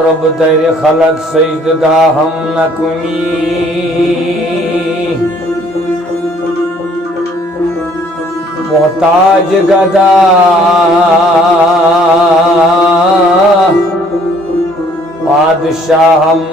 रब दर खलक सजदा हम न कुनी मोहताज गदा बादशाह हम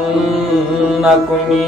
न कुनी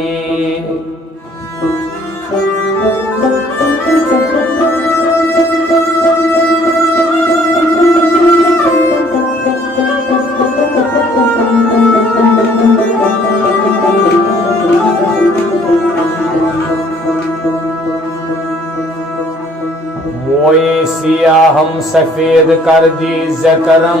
मोए सिया हम सफेद कर दी करम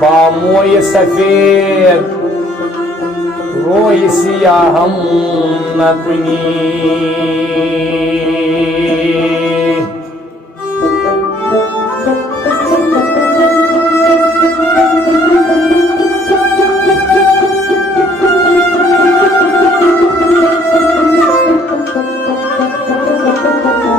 बामोए सफेद रोए सिया हम न कुनी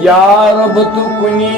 या रब तू कुनी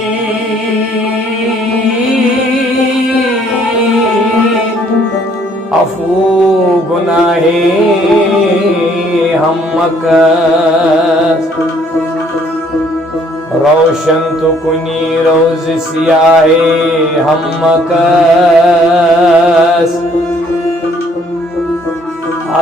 अफू गुनाहे हम मकस रोशन तू कुनी रोज सियाहे हम मकस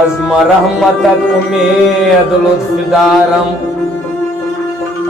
अज़्म रहमतत उम्मीद लुत्फ़ दारम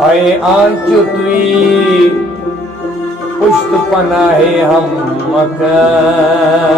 आए आंचु तुई पुष्ट पनाहे हम मकस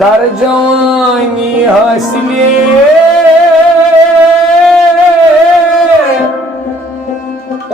दर जवानी हंसले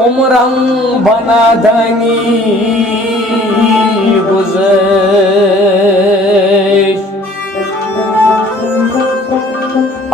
उम्रम बना धनी गुज़र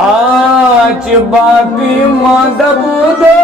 आज बापी मदब दो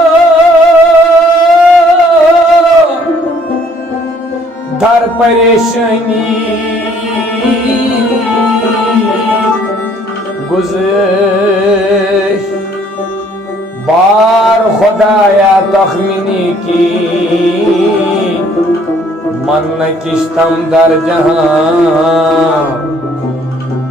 दर परेशानी गुज़र बार खुदाया तखमीनी की मन किश्तम दर जहां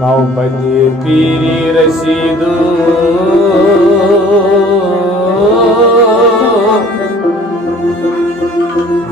नौबती पीरी रसीदू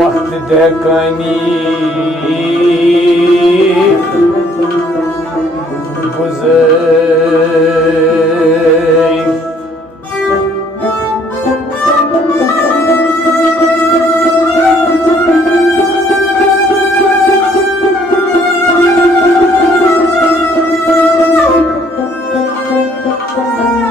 वक्त देखनी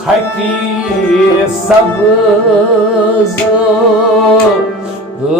खटी सब्ज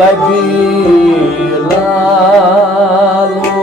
लबी लालो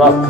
रख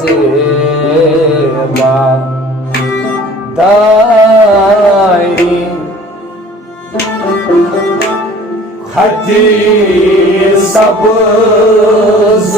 ज़ेबा दाई खटी सब्ज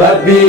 लबी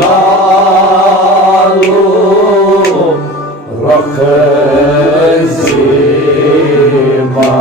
लालो रख ज़ेबा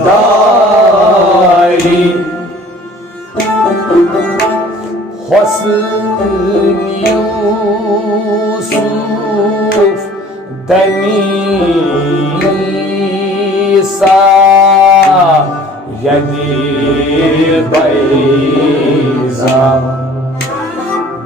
दाई हुस्न यूसुफ दमीसा यदि बैज़ा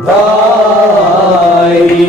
दाई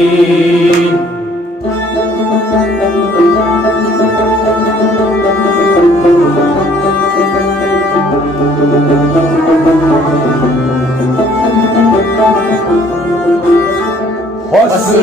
हुस्न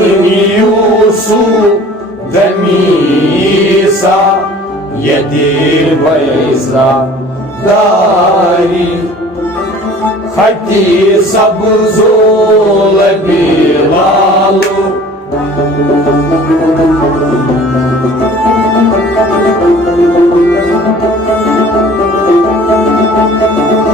यूसुफ दमीसा यदि बैज़ा दाई खटी सब्ज़ो लबी लालो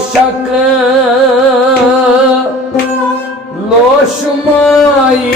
शक लोशमाई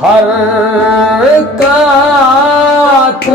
हर कात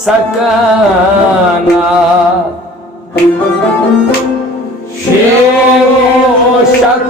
सकना शक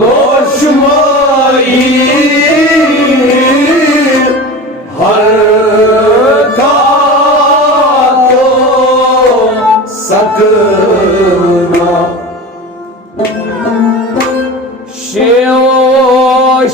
लोशमाई हर सकना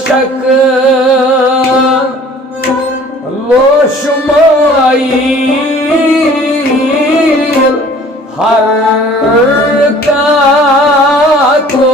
शक लोशमाई हर का तो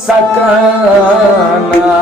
सकना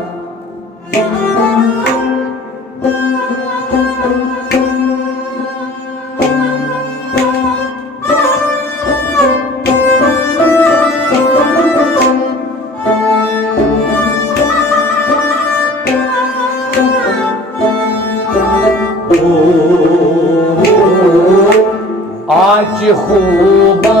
आज खूबा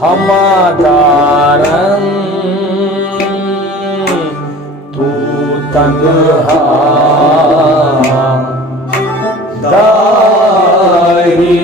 हमादारन तू तन्हा दाई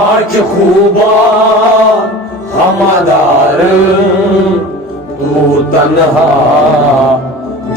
आज खूबा हमादार तू तन्हा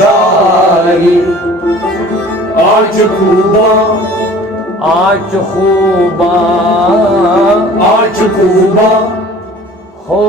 दाई आज खूबा हो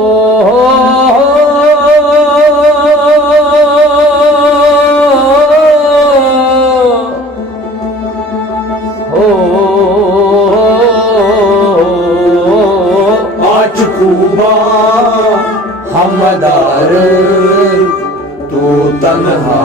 तन्हा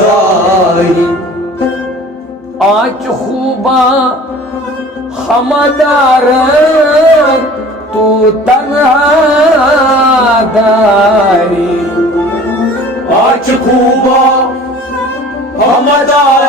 दारी। आज खूबा हमदार तू तन्हा दारी। आज खूबा हमदार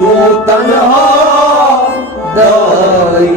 तू तन्हा दारी।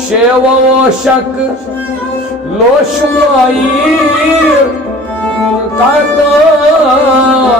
शेवो शक लोशवाई का तो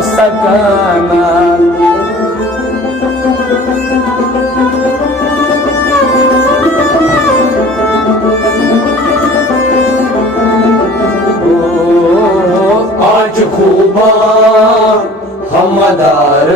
सकना। आज खूबा हमदार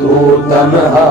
तू तन्हा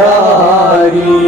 दारी।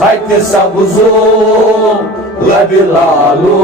खत सब्जो लब लालो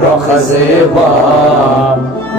रख ज़ेबा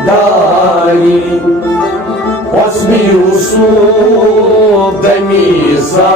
दारी। हुस्न यूसुफ दमीज़ा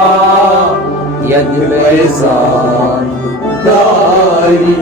यद बैज़ान दारी।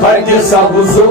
खत सब्जो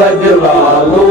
लब लालो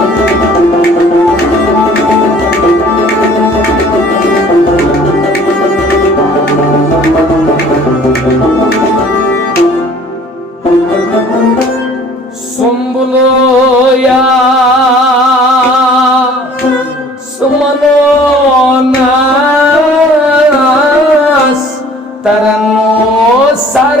तरनो सर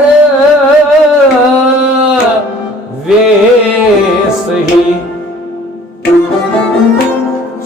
वेस ही।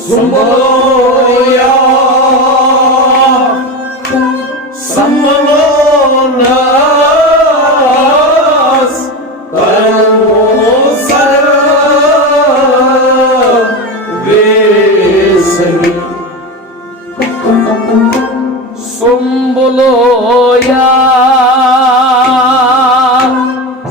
सुमोया समलोनास तरनो सर वेस ही। सुम्बुलोया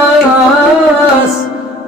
सुमलोनास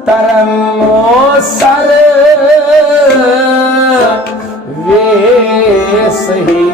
तरनो सर वेस ही।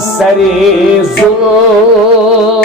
सरे जुल्फ़े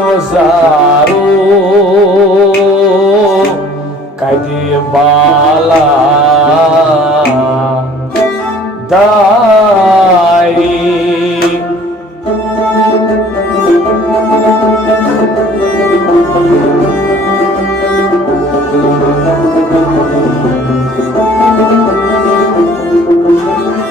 वज़ारो कदी बाला दारी।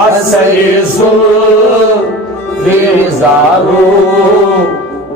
असरे ज़ुल्फ़े ज़ारो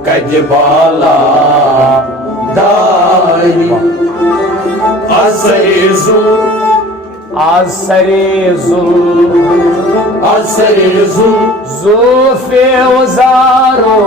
कद बाला दारी। असरे ज़ुल्फ़े वज़ारो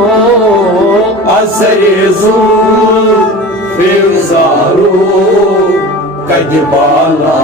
असरे ज़ुल्फ़े ज़ारो कद बाला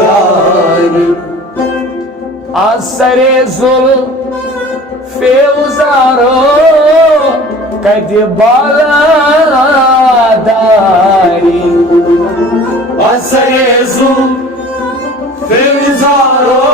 दारी। असरे ज़ुल्फ़े वज़ारो कद बाला दारी। असरे ज़ुल्फ़े ज़ारो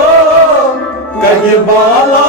कद बाला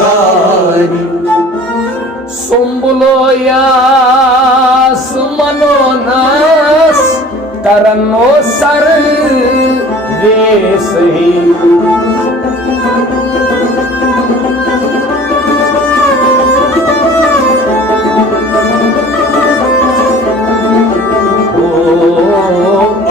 दारी। Sumbuloyas manonas tarano sar vesai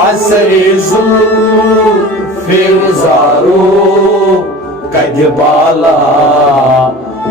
Asrezu Filzaro Kadibala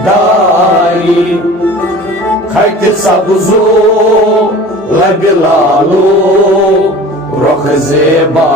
Dari Kayt Sabzu Labilalu Rokhzeba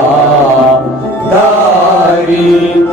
Dari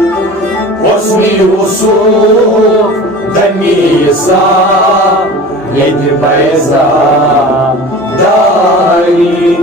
Osmi Usuf Damisa Ledi Bayza Dari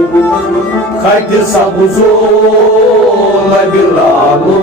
Kayt Sabzu Labilalu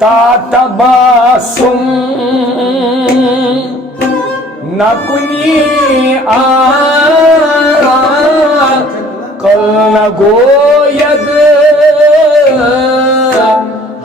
Tatabasum Nakuni Kal nagoyad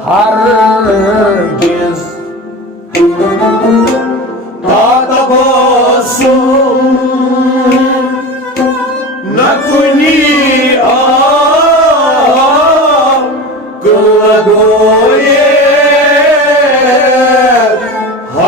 Hargiz Tatabasum Nakuni Kal nagoyad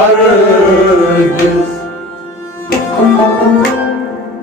Hargiz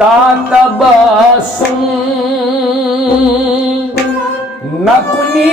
Tatabasum Nakuni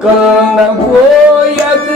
Kal nagoyad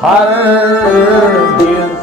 Hargiz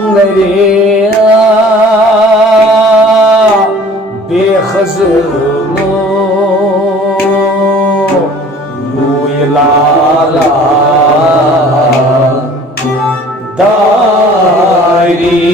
Kandareya Bekhazırlı Luylala Dari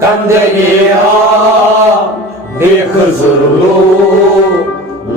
Kandareya Bekhazırlı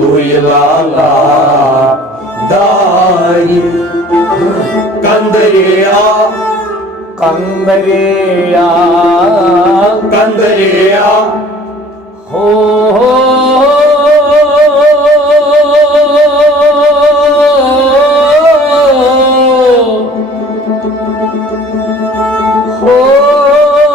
Luylala Dari Kandareya Kandareya Kandareya Ho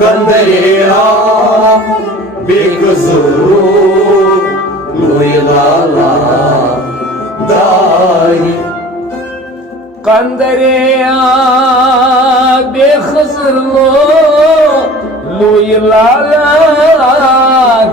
Kandareya Bekhazırlı Luylala Dari Kandareya Bekhazırlı Luylala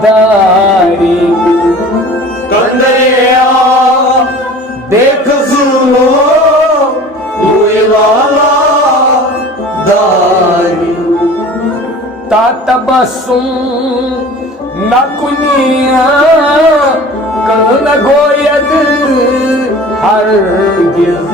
Dari Kandareya Bekhazırlı Luylala Dari Tatabasum न कुनिया कल न गोयद हरगिज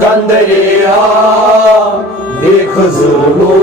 Ganderia देख जुल्लो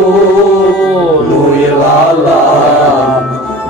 लूय लाला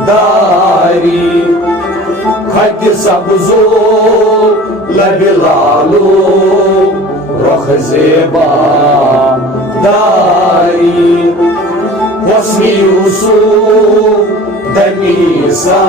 दारी खत सब्जो लबे लालो रख जेबा दारी वस्मी उसू दमीसा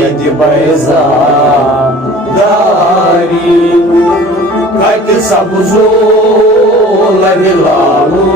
यद बैजा दारी खत सब्जो लबे लालो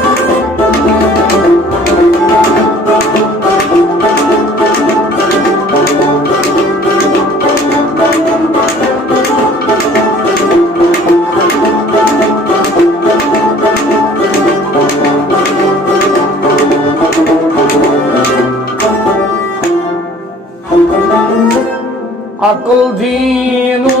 अकल दीनो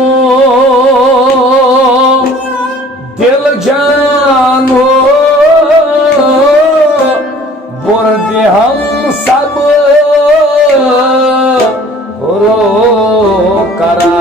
दिल जानो बुर्द हम सब रो करा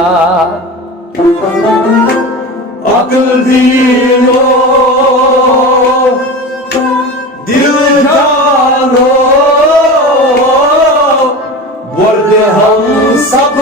अकल दीनो दिल जानो वर्द हम सब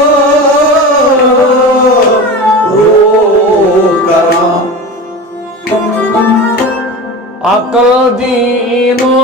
अकल दीनो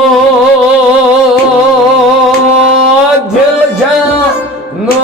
दिल जानो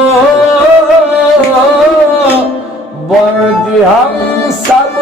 बर्द हम सब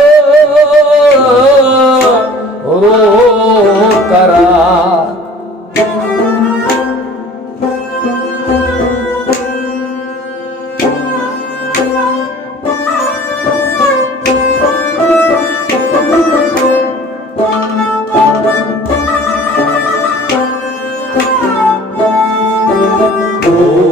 रो करा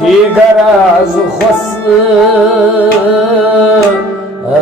दिगराज खुस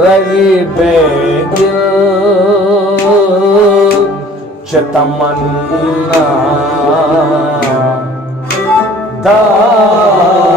रवि बेदिल चतमन्ना दारी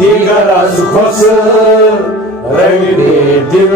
दिगराज खुस रवि दिल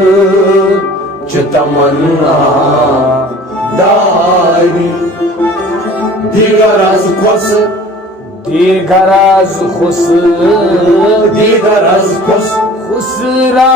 चितमन्ना दारी दिगराज खुस दिगराज खुस दिगराज खुस खुसरा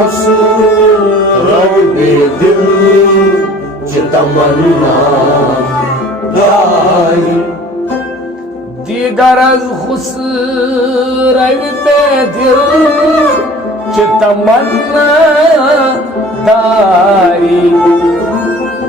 खुश रवि दिल चितमन्ना दारी दिगरज खुस रवि दिल चितमन्ना दारी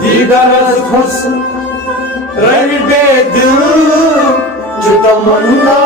दिगरज खुस रवि दिल चितमन्ना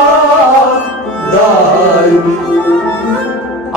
दारी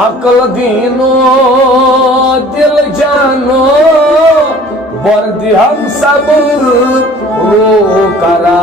अकल दीनो दिल जानो बर्द हम सब रो करा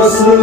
hosn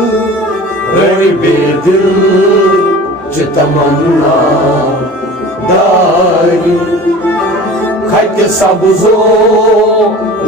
ravi be dil ch tamanna dari khat sabzo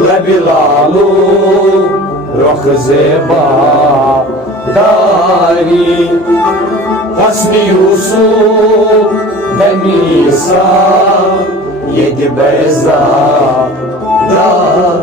labilalo rokh zeba dari hasni Yusuf demisa yedi beza dar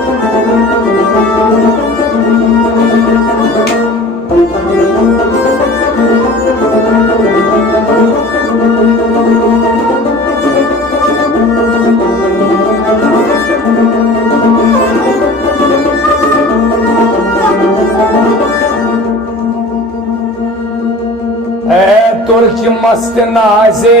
तुर्क मस्त नाजे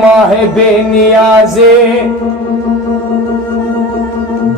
माह बेनियाजे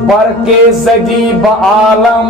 बरके जदीब आलम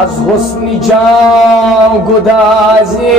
az husni can gudaze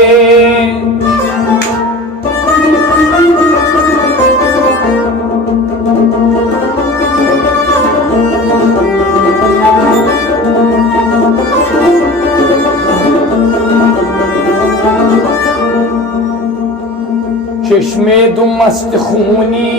चश्मे दो मस्त खूनी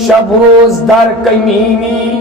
शब रोज दर कमीनी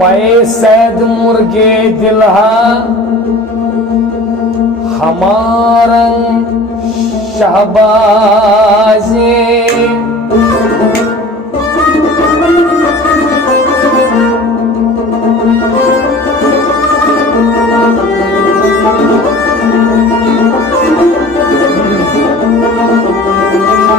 पाए सैद मुर्गे दिलहा हमारा शहबाजे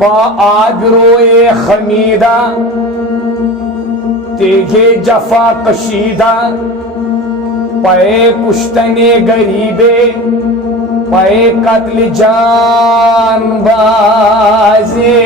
बा आबरोए खमीदा तेगे जफा कशीदा पए कुश्तने गरीबे पए कत्ल जान बाजे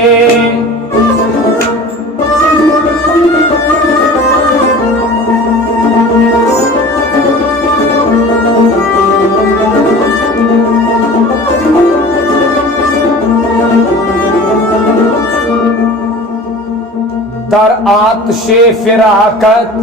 दर आतशे फिराकत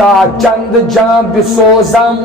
ता चंद जां बिसोजम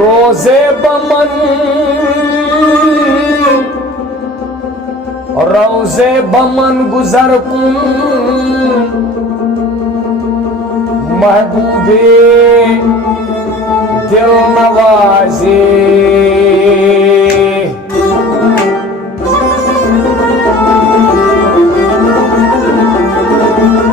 रोजे बमन रोजे बमन गुजर कुन महबूबे दिल नवाजे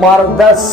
मर्दस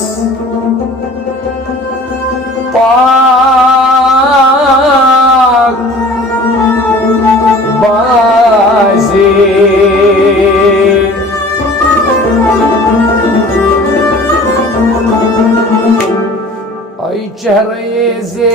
पाक बाजे आई चेहरे जे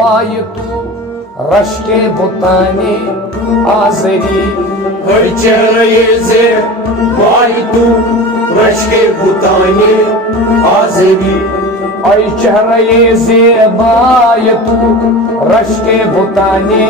बायतू रश के बुताने आजरी आई चेहरे जे बायतू रश के बुताने आजरी आई चेहरे ज़ेबायतू रश के बुताने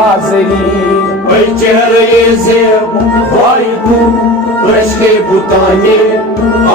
आजरी आई चेहरे ज़ेबायतू रश के बुताने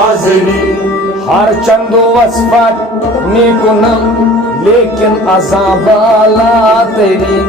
आजरी हर चंदो वस्फत नेकुनम लेकिन अज़ाबाला तेरी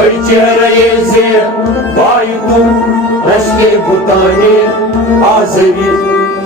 Ay çehreyeze baytu Reşke butane azevi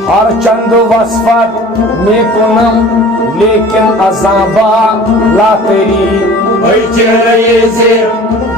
हर चंद वसफत में कुनम लेकिन अजाबा ला तेरी Ay çehreyeze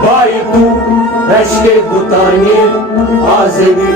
baytu Reşke butane azevi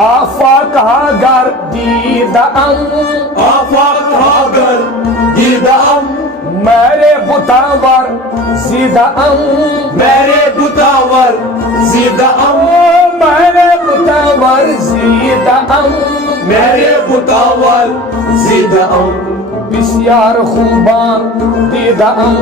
आफाक हागर दीदाम Afak hagar didam मेरे बुतावर सीदाम Mere butavar zidam मेरे बुतावर सीदाम Mere butavar zidam बिस्यार खूबान दीदाम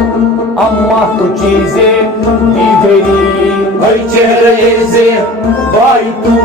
अम्मा तो चीजें दी गई Ay çehreyeze baytu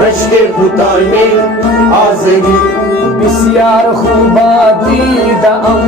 Reşke butane azevi बिस्यार खूबा दीदाम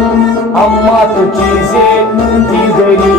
अम्मा तो चीजें दी गई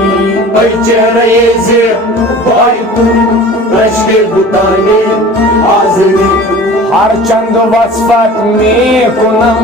Ay çehreyeze baytu Reşke butane azevi हर चंद वसफत में कुनम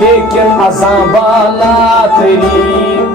लेकिन अजाबा ला तेरी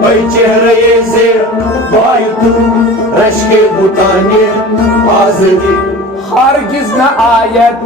Ay çehreyeze baytu Reşke butane azevi हरगिज न आयत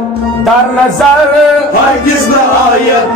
दर नजर Herkes ne ayet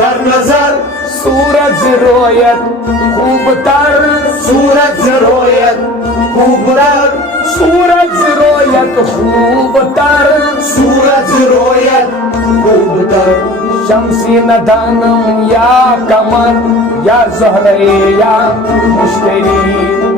der nazar सूरज रोयत खूब तर Suret zeroyet kubrar सूरज रोयत खूब तर Suret zeroyet kubrar शमसी नदानम या कमर या जहरे या मुश्तरी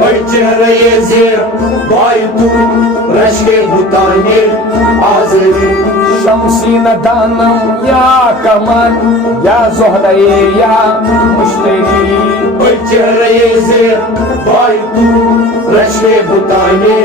Ay çehreyeze baytu Reşke butane azevi शमसी नदानम या कमर या जहरे या मुश्तरी Ay çehreyeze baytu Reşke butane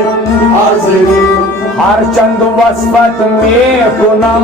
azevi हर चंद वसफत में कुनम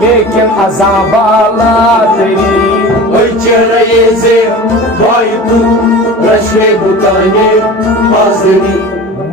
लेकिन अजाबा ला तेरी Ay çehreyeze baytu Reşke butane azevi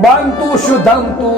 मन तू शुदम तू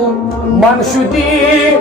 मन शुदी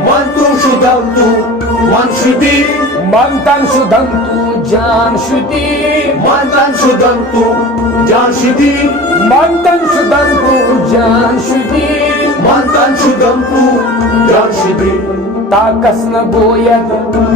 Mantu şudantu manşudi मन तन शुदम तू जान शुदी Mantan şudantu canşidi मन तन शुदम तू जान शुदी Mantan şudantu canşidi ताकस न गोयत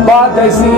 बादसी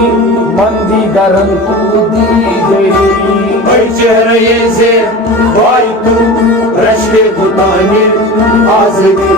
मंदी गरम तू दी गई Ay çehreyeze baytu Reşke butane azevi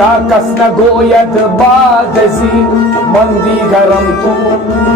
ताकस न गोयत बादसी मंदी गरम तू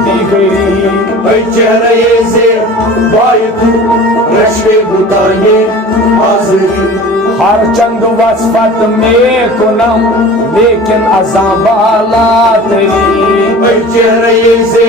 दी गई Ay çehreyeze baytu Reşke butane azevi हर चंद वसफत में कुनम लेकिन अजाबा ला तेरी Ay çehreyeze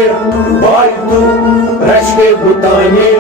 baytu Reşke butane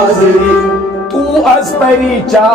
azevi तू अज परिचा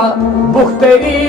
बुख्तरी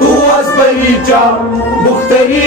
Tu az berica muhteri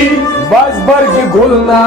वजबर्ग गुलना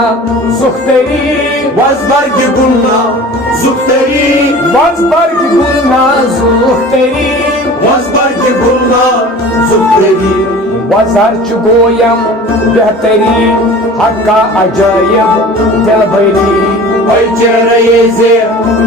सुख्तरी Vazbargi bunna zuhteri वजबर्ग गुलना सुख्तरी Vazbargi bunna zuhteri वजहर चुगोयम बेहतरी हक्का अजायब दिलबरी Ay çehreyeze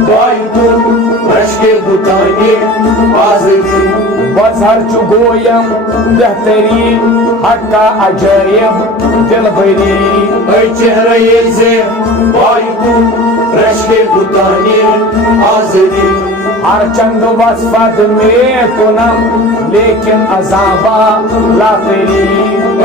baytu Reşke butane azevi वजहर चुगोयम बेहतरी हक्का अजायब दिलबरी Ay çehreyeze baytu Reşke butane azevi हर चंद वसफत में कुनम लेकिन अजाबा ला तेरी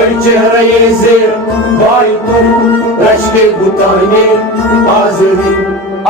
Ay çehreyeze baytu Reşke butane azevi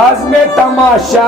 आज़मे तमाशा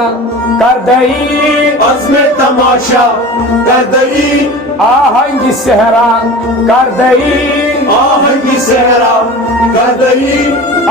कर दई Azme tamaşa derdeyi आहंग सहरा कर दई Ahengi sehra derdeyi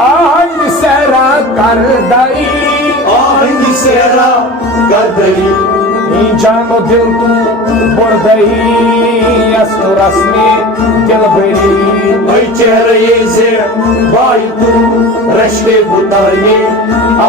आहंग सहरा कर दई Ahengi sehra derdeyi जानो दिल तू बुर दई असु रस्मे दिल बरी Ay çehreyeze baytu Reşke butane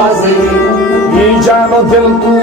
azevi जानो दिल तू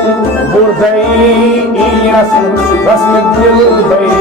बुर दई असु रस्मे दिल बरी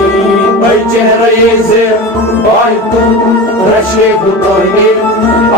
Ay çehreyeze baytu Reşke butane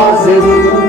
azevi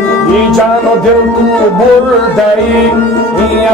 जानो दिल तू बुर दई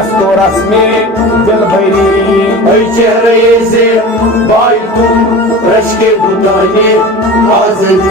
दस्तो रस्मे दिल भरी ऐ चेहरे से भाई तुम रश्के बुताने हाजिर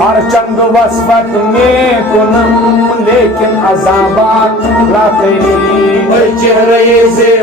हर चंद वसफत में कुनम लेकिन अजाबात ला तेरी ऐ चेहरे से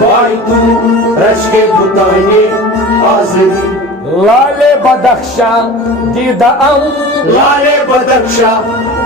भाई तुम रश्के बुताने हाजिर लाले बदख्शा दीदाम लाले बदख्शा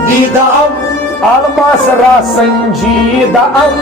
दीदाम अलमास रासन जीदाम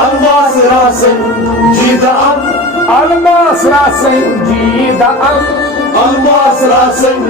अलमास रासन जीदाम अलमास रासन जीदाम अलमास रासन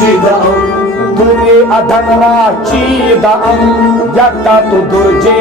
जीदाम दुरे अधन राचीदाम यक्ता तु दुर्जे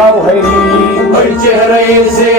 गौहरी ऐ चेहरे से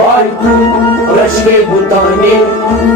भाई तुम रश्के बुताने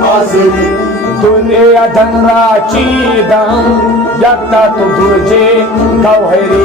हाजिर दुरे अधन राचीदाम यक्ता तु दुर्जे गौहरी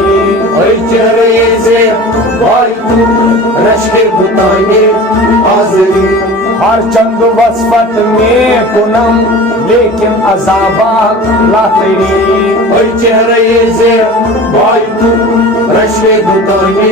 ऐ चेहरे से भाई तुम रश्के बुताने हाजिर हर चंद वसफत में कुनम लेकिन अजाबात ला तेरी ऐ चेहरे से भाई तुम रश्के बुताने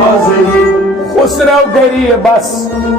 हाजिर खुसरव गरीबस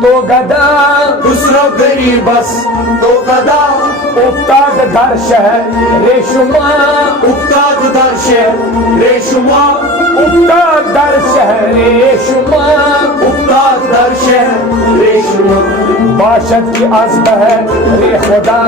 तो गदा दूसरा गरीबस तो गदा उक्ताद दर्श है रेशुमा उक्ताद दर्श रेशुमा उक्ताद दर्श है रेशुमा उक्ताद दर्श रेशुमा बाशत की अज़ब है रे खुदा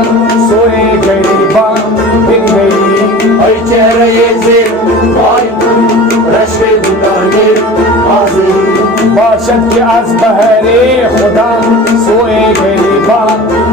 सोए गरीबा बिन गई ऐ चेहरे से भाई तुम रश्के बुताने हाजिर बाशत की अज़ब है रे खुदा सोए गरीबा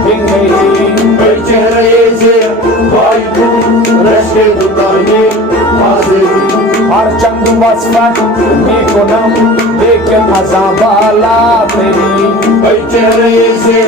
बिन गई ऐ चेहरे से भाई तुम रश्के बुताने हाजिर हर चंद वसफत में कुनम लेकिन अज़ाबाला तेरी ऐ चेहरे से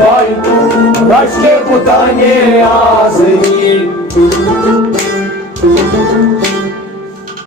भाई तुम रश्के बुताने हाजिर